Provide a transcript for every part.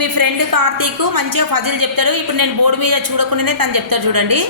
మీ friend Karthik మంచిగా ఫజిల్ చెప్తాడు. ఇప్పుడు నేను బోర్డు మీద చూడకుండానే తను చెప్తాడు చూడండి.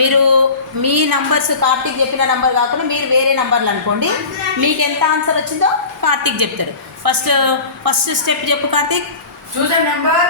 మీరు మీ నంబర్స్ కార్తీక్ చెప్పిన నంబర్ కాకుండా మీరు వేరే నంబర్లు అనుకోండి. మీకు ఎంత ఆన్సర్ వచ్చిందో కార్తీక్ చెప్తాడు. ఫస్ట్ స్టెప్ చెప్పు కార్తీక్. Choose a number.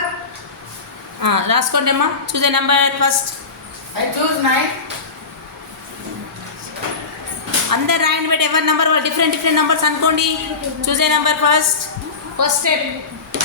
రాసుకోండి అమ్మా. Choose a number first. I చూజ్ 9. అందరు రాయండి బట్ ఎవరి నెంబర్ డిఫరెంట్ నెంబర్స్ అనుకోండి. Choose a number first step.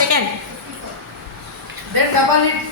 Second then double it.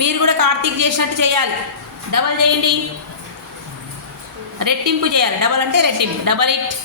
మీరు కూడా కార్తీక్ చేసినట్టు చేయాలి. డబల్ చేయండి, రెట్టింపు చేయాలి. డబల్ అంటే రెట్టింపు. Double it.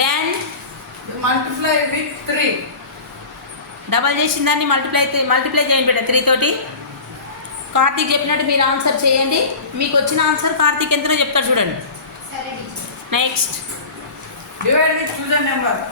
Then multiply with 3. Double చేసిన దాన్ని మల్టిప్లై చేయండి బిడ్డ 3 తోటి. కార్తీక్ చెప్పినట్టు మీరు ఆన్సర్ చేయండి. మీకు వచ్చిన ఆన్సర్ కార్తీక్ ఎంతనో చెప్తాడు చూడండి. Next divide with choose a number.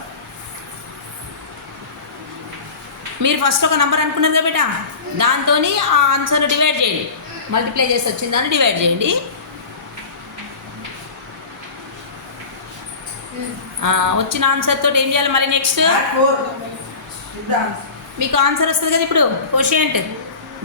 మీరు ఫస్ట్ ఒక నెంబర్ అనుకున్నారు కదా బిడ్డ, దాంతో ఆ ఆన్సర్ డివైడ్ చేయండి. మల్టిప్లై చేసి వచ్చిన దాన్ని డివైడ్ చేయండి. వచ్చిన ఆన్సర్ తోటి ఏం చేయాలి మళ్ళీ నెక్స్ట్? మీకు ఆన్సర్ వస్తుంది కదా ఇప్పుడు క్వశ్చన్,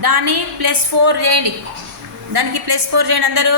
దాన్ని +4 చేయండి. దానికి +4 చేయండి అందరూ.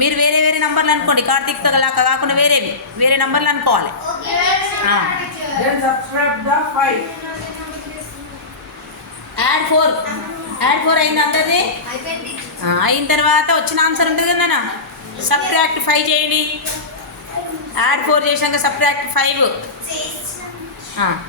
మీరు వేరే నంబర్లు అనుకోండి. కార్తీక్ లాగా కాకుండా వేరే నంబర్లు అనుకోవాలి. యాడ్ 4 అయింది అందరిది. అయిన తర్వాత వచ్చిన ఆన్సర్ ఉంటుంది కదా నాన్న, సబ్ట్రాక్ట్ 5 చేయండి. యాడ్ 4 చేసాక సబ్ట్రాక్ట్ 5.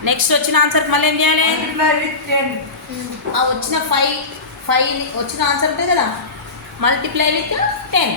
నెక్స్ట్ వచ్చిన ఆన్సర్కి మళ్ళీ ఏం చేయాలి? వచ్చిన 5 వచ్చిన ఆన్సర్ ఉంటుంది కదా, మల్టిప్లై విత్ 10.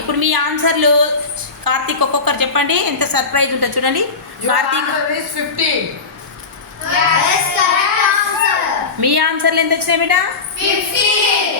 ఇప్పుడు మీ ఆన్సర్లు కార్తీక్ ఒక్కొక్కరు చెప్పండి. ఎంత సర్ప్రైజ్ ఉంటుంది చూడండి. కార్తీక్ 50. మీ ఆన్సర్లు ఎంత వచ్చినాయి బిడ్డ? 50.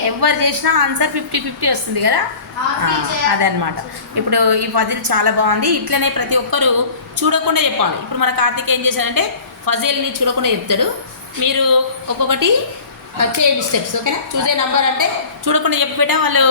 ఎవరు చేసినా ఆన్సర్ 50 వస్తుంది కదా, అదనమాట. ఇప్పుడు ఈ ఫజిల్ చాలా బాగుంది. ఇట్లనే ప్రతి ఒక్కరు చూడకుండా చెప్పాలి. ఇప్పుడు మన కార్తీక్ ఏం చేశాడంటే ఫజిల్ని చూడకుండా చెప్తాడు. మీరు ఒక్కొక్కటి చేయండి స్టెప్స్, ఓకేనా? చూసే నంబర్ అంటే చూడకుండా చెప్పి పెట్టా వాళ్ళు